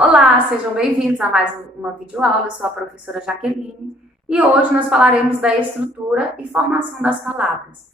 Olá, sejam bem-vindos a mais uma videoaula. Eu sou a professora Jaqueline e hoje nós falaremos da estrutura e formação das palavras.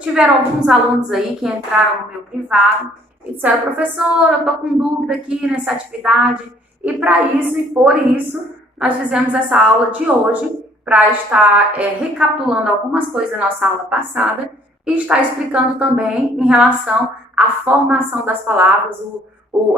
Tiveram alguns alunos aí que entraram no meu privado e disseram: professora, eu estou com dúvida aqui nessa atividade, e para isso e por isso nós fizemos essa aula de hoje para estar recapitulando algumas coisas da nossa aula passada e estar explicando também em relação à formação das palavras,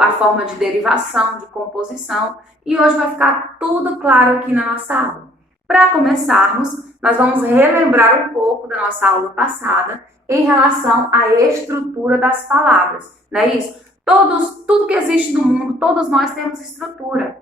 a forma de derivação, de composição, e hoje vai ficar tudo claro aqui na nossa aula. Para começarmos, nós vamos relembrar um pouco da nossa aula passada em relação à estrutura das palavras, não é isso? Tudo que existe no mundo, todos nós temos estrutura.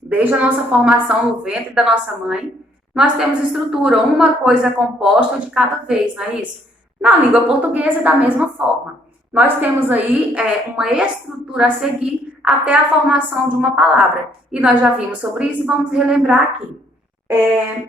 Desde a nossa formação no ventre da nossa mãe, nós temos estrutura, uma coisa composta de cada vez, não é isso? Na língua portuguesa, da mesma forma. Nós temos aí uma estrutura a seguir até a formação de uma palavra. E nós já vimos sobre isso e vamos relembrar aqui.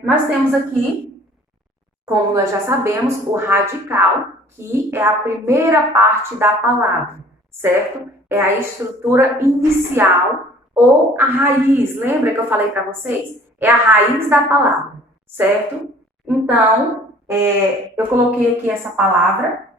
Nós temos aqui, como nós já sabemos, o radical, que é a primeira parte da palavra, certo? É a estrutura inicial ou a raiz. Lembra que eu falei para vocês? É a raiz da palavra, certo? Então, eu coloquei aqui essa palavra,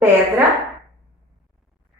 pedra.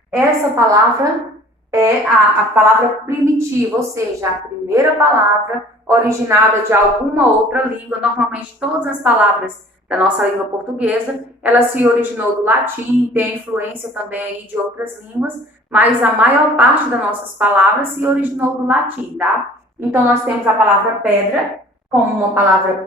Essa palavra é a palavra primitiva, ou seja, a primeira palavra originada de alguma outra língua. Normalmente todas as palavras da nossa língua portuguesa, ela se originou do latim, tem influência também aí de outras línguas, mas a maior parte das nossas palavras se originou do latim, tá? Então nós temos a palavra pedra como uma palavra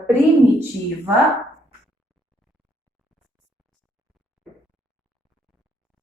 primitiva.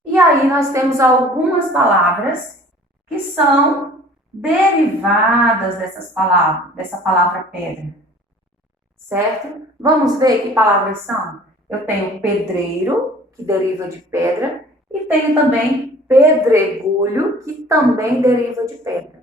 E aí nós temos algumas palavras que são derivadas dessa palavra pedra, certo? Vamos ver que palavras são? Eu tenho pedreiro, que deriva de pedra, e tenho também pedregulho, que também deriva de pedra.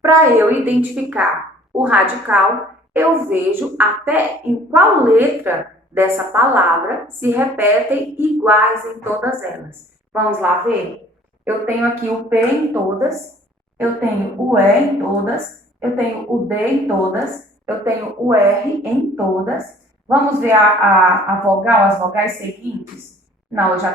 Para eu identificar o radical, eu vejo até em qual letra dessa palavra se repetem iguais em todas elas. Vamos lá ver? Eu tenho aqui o P em todas, eu tenho o E em todas, eu tenho o D em todas, eu tenho o R em todas. Vamos ver a vogal, as vogais seguintes? Não, eu já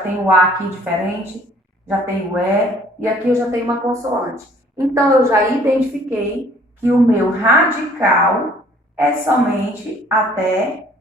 tenho o A aqui diferente, já tenho o E, e aqui eu já tenho uma consoante. Então, eu já identifiquei que o meu radical é somente até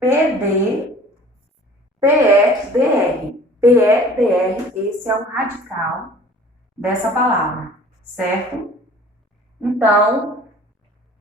PD, PEDR. PEDR, esse é o radical dessa palavra, certo? Então,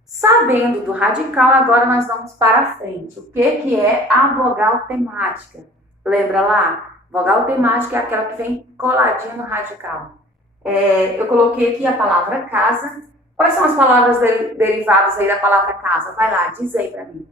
sabendo do radical, agora nós vamos para frente. O que é a vogal temática? Lembra lá? Vogal temática é aquela que vem coladinha no radical. Eu coloquei aqui a palavra casa. Quais são as palavras derivadas aí da palavra casa? Vai lá, diz aí para mim.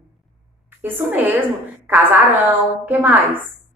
Isso mesmo, casarão, o que mais?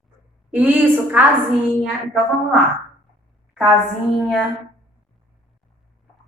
Isso, casinha. Então, vamos lá. Casinha,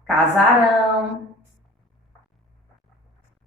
casarão.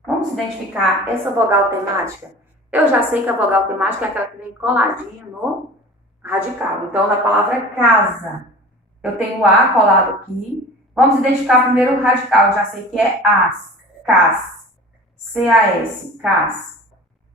Vamos identificar essa vogal temática? Eu já sei que a vogal temática é aquela que vem coladinha no radical. Então, na palavra casa, eu tenho o A colado aqui. Vamos identificar primeiro o radical. Eu já sei que é as, cas, C-A-S, cas.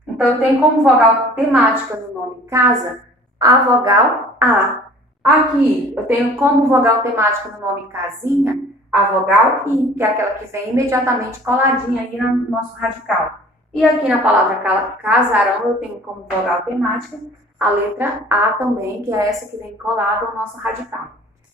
Então, eu tenho como vogal temática no nome casa a vogal A. Aqui, eu tenho como vogal temática no nome casinha a vogal I, que é aquela que vem imediatamente coladinha aí no nosso radical. E aqui na palavra casarão, eu tenho como vogal temática a letra A também, que é essa que vem colada ao nosso radical.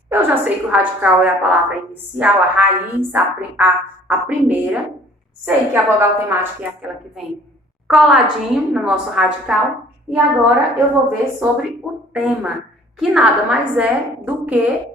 Eu já sei que o radical é a palavra inicial, a raiz, a primeira. Sei que a vogal temática é aquela que vem coladinho no nosso radical. E agora eu vou ver sobre o tema, que nada mais é do que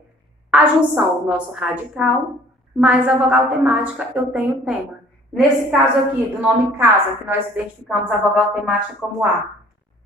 a junção do nosso radical mais a vogal temática, eu tenho o tema. Nesse caso aqui, do nome casa, que nós identificamos a vogal temática como A.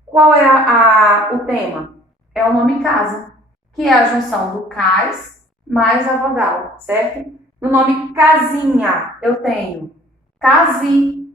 Qual é o tema? É o nome casa, que é a junção do cas mais a vogal, certo? No nome casinha, eu tenho casi.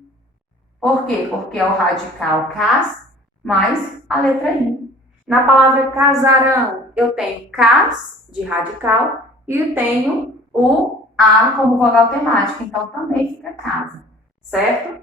Por quê? Porque é o radical cas mais a letra I. Na palavra casarão, eu tenho cas de radical e tenho o A como vogal temática, então também fica casa, certo?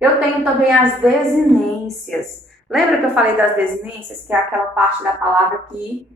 Eu tenho também as desinências. Lembra que eu falei das desinências, que é aquela parte da palavra que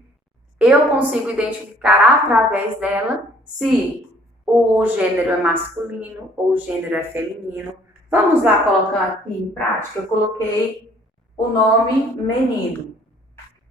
eu consigo identificar através dela se o gênero é masculino ou o gênero é feminino. Vamos lá colocar aqui em prática. Eu coloquei o nome menino.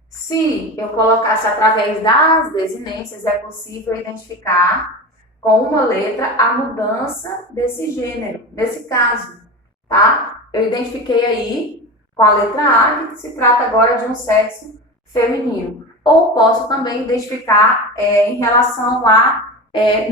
Se eu colocasse através das desinências, é possível identificar com uma letra a mudança desse gênero, nesse caso, tá? Eu identifiquei aí com a letra A, que se trata agora de um sexo feminino. Ou posso também identificar em relação a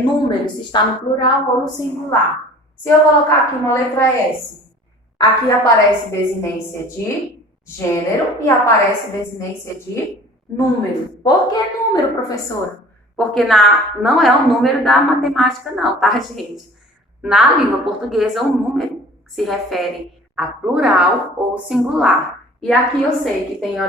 número, se está no plural ou no singular. Se eu colocar aqui uma letra S, aqui aparece desinência de gênero e aparece desinência de número. Por que número, professora? Porque não é o número da matemática não, tá, gente? Na língua portuguesa, o número se refere a plural ou singular. E aqui eu sei que tem a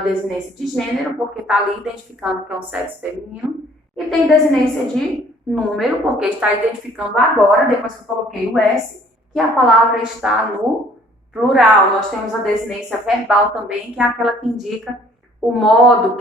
desinência de gênero, porque está ali identificando que é um sexo feminino, e tem desinência de número, porque está identificando agora, depois que eu coloquei o S, que a palavra está no plural. Nós temos a desinência verbal também, que é aquela que indica o modo,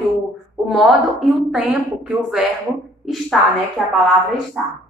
o modo e o tempo que o verbo está, né? Que a palavra está.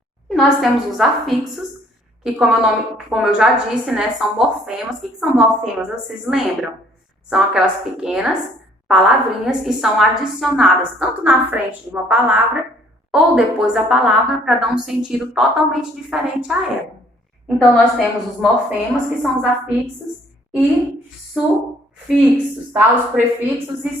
E nós temos os afixos, que como eu já disse, né? São morfemas. O que são morfemas? Vocês lembram? São aquelas pequenas palavrinhas que são adicionadas tanto na frente de uma palavra ou depois da palavra para dar um sentido totalmente diferente a ela. Então, nós temos os morfemas, que são os afixos e sufixos, tá? Os prefixos e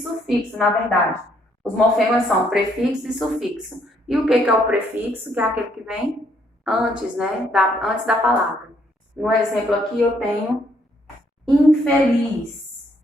sufixos, na verdade. Os morfemas são prefixo e sufixo. E o que é o prefixo? Que é aquele que vem antes, né? Antes da palavra. No exemplo aqui, eu tenho infeliz.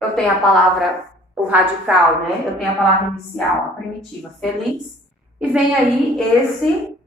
Eu tenho a palavra, o radical, né? Eu tenho a palavra inicial, a primitiva, feliz. E vem aí esse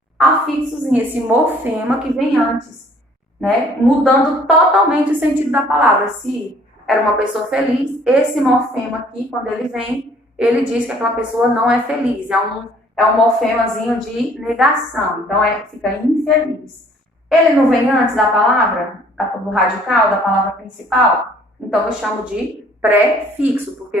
afixozinho, esse morfema que vem antes, né? Mudando totalmente o sentido da palavra. Se era uma pessoa feliz, esse morfema aqui, quando ele vem, ele diz que aquela pessoa não é feliz. É um morfemazinho de negação. Então, fica infeliz. Ele não vem antes da palavra, do radical, da palavra principal? Então, eu chamo de prefixo, porque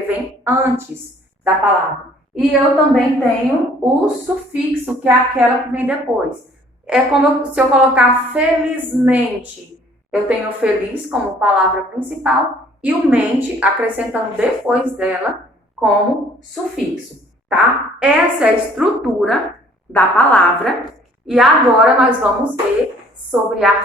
vem antes da palavra. E eu também tenho o sufixo, que é aquela que vem depois. É como se eu colocar felizmente. Eu tenho feliz como palavra principal e o mente acrescentando depois dela como sufixo, tá? Essa é a estrutura da palavra. E agora nós vamos ver sobre a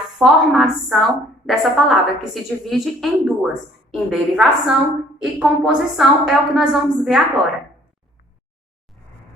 formação dessa palavra, que se divide em duas, em derivação e composição, é o que nós vamos ver agora.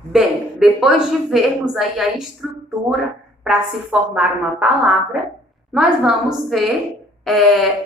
Bem, depois de vermos aí a estrutura para se formar uma palavra, nós vamos ver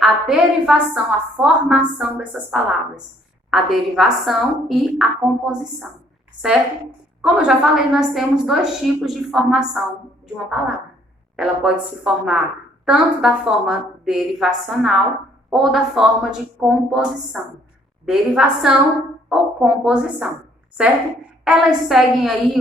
a derivação, a formação dessas palavras, a derivação e a composição, certo? Como eu já falei, nós temos dois tipos de formação de uma palavra. Ela pode se formar tanto da forma derivacional ou da forma de composição. Derivação ou composição, certo? Elas seguem aí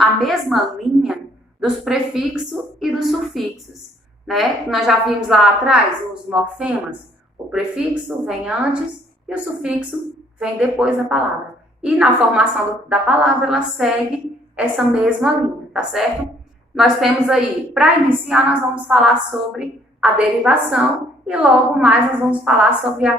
a mesma linha dos prefixos e dos sufixos, né? Nós já vimos lá atrás os morfemas. O prefixo vem antes e o sufixo vem depois da palavra. E na formação da palavra, ela segue essa mesma linha, tá certo? Nós temos aí, para iniciar, nós vamos falar sobre a derivação e logo mais nós vamos falar sobre a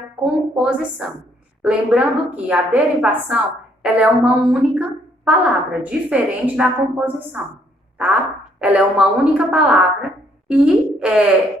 composição. Lembrando que a derivação, ela é uma única palavra, diferente da composição, tá? Ela é uma única palavra e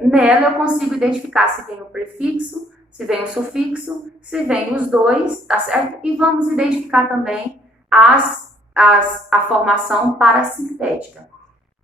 nela eu consigo identificar se vem o prefixo, se vem o sufixo, se vem os dois, tá certo? E vamos identificar também a formação parassintética.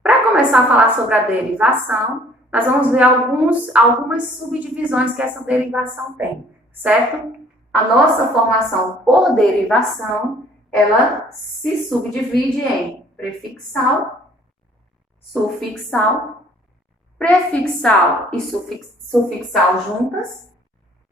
Para começar a falar sobre a derivação, nós vamos ver algumas subdivisões que essa derivação tem, certo? A nossa formação por derivação, ela se subdivide em prefixal, sufixal, prefixal e sufixal juntas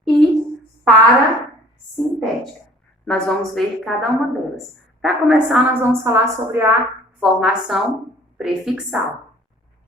e parassintética. Nós vamos ver cada uma delas. Para começar, nós vamos falar sobre a formação prefixal.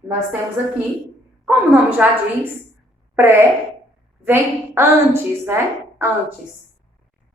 Nós temos aqui, como o nome já diz, pré vem antes, né? Antes.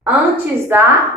Antes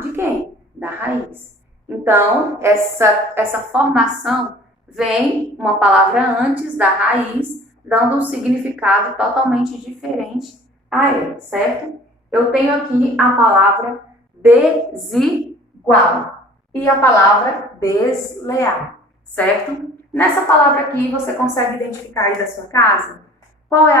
de quem? Da raiz. Então, essa formação vem uma palavra antes da raiz, dando um significado totalmente diferente a ela, certo? Eu tenho aqui a palavra desigual e a palavra desleal, certo? Nessa palavra aqui, você consegue identificar aí da sua casa? Qual é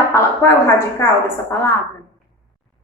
o radical dessa palavra?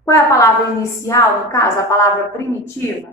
Qual é a palavra inicial, no caso, a palavra primitiva?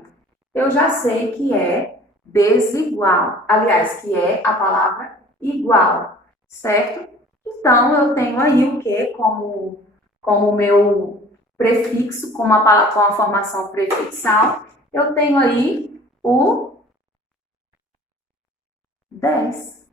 Eu já sei que é desigual. Aliás, que é a palavra igual, certo? Então, eu tenho aí o que como meu prefixo, com a formação prefixal, eu tenho aí o 10.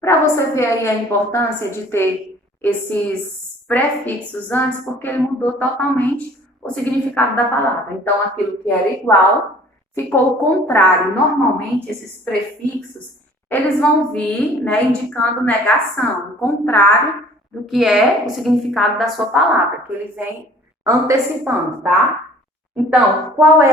Para você ver aí a importância de ter esses prefixos antes, porque ele mudou totalmente o significado da palavra. Então, aquilo que era igual ficou o contrário. Normalmente, esses prefixos, eles vão vir, né, indicando negação, o contrário do que é o significado da sua palavra, que ele vem antecipando, tá? Então, qual é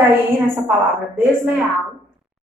aí nessa palavra desleal?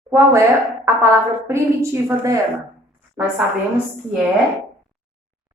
Qual é a palavra primitiva dela? Nós sabemos que é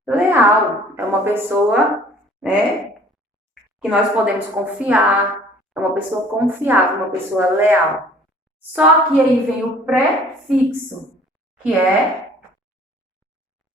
leal. É uma pessoa, né, que nós podemos confiar. É uma pessoa confiável, uma pessoa leal. Só que aí vem o prefixo, que é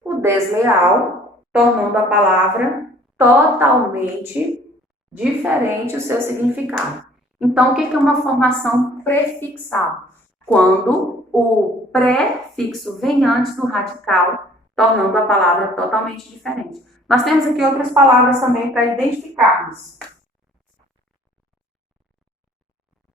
o desleal, tornando a palavra totalmente diferente o seu significado. Então, o que é uma formação prefixal? Quando o prefixo vem antes do radical, tornando a palavra totalmente diferente. Nós temos aqui outras palavras também para identificarmos.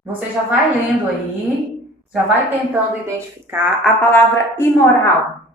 Você já vai lendo aí, já vai tentando identificar a palavra imoral,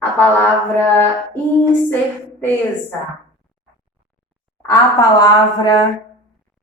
a palavra incerteza, a palavra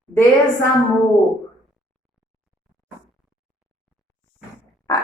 desamor.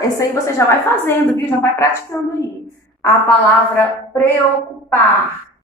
Esse aí você já vai fazendo, viu? Já vai praticando aí. A palavra preocupar.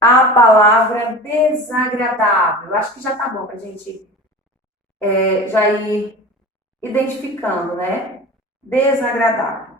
A palavra desagradável. Acho que já tá bom pra gente já ir identificando, né? Desagradável.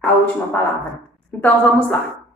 A última palavra. Então, vamos lá.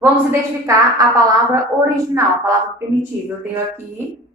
Vamos identificar a palavra original, a palavra primitiva. Eu tenho aqui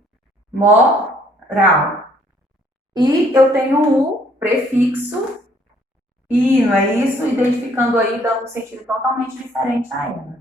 moral. E eu tenho o prefixo i, não é isso? Identificando aí, dando um sentido totalmente diferente a ela.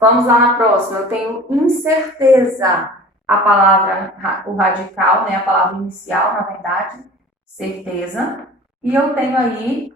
Vamos lá na próxima. Eu tenho incerteza. A palavra, o radical, né? A palavra inicial, na verdade, certeza. E eu tenho aí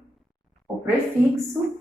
o prefixo,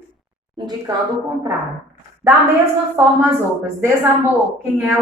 indicando o contrário. Da mesma forma as outras. Desamor, quem é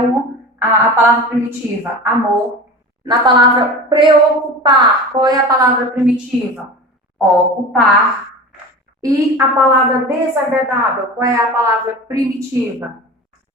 a palavra primitiva? Amor. Na palavra preocupar, qual é a palavra primitiva? Ocupar. E a palavra desagradável, qual é a palavra primitiva?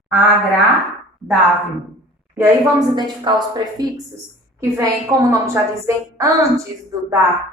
Agradável. E aí vamos identificar os prefixos que vêm, como o nome já diz, vem antes da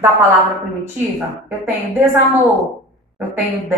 palavra primitiva. Eu tenho desamor, eu tenho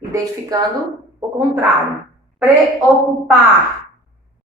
identificando o contrário. Preocupar,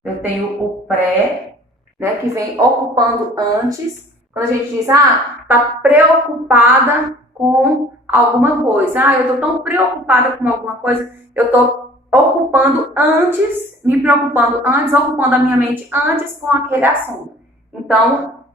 eu tenho o pré, né, que vem ocupando antes. Quando a gente diz, tá preocupada com alguma coisa. Eu tô tão preocupada com alguma coisa, eu tô ocupando antes, me preocupando antes, ocupando a minha mente antes com aquele assunto. Então,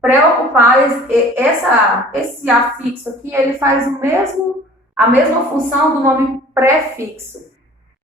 preocupar, esse afixo aqui, ele faz a mesma função do nome prefixo,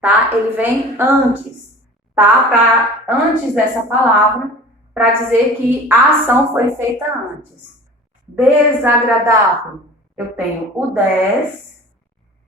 tá? Ele vem antes, tá? Antes dessa palavra, para dizer que a ação foi feita antes. Desagradável, eu tenho o des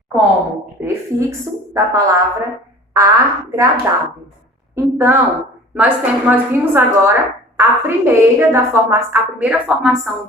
como prefixo da palavra agradável. Então, nós vimos agora a primeira formação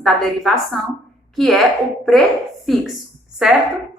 da derivação, que é o prefixo, certo?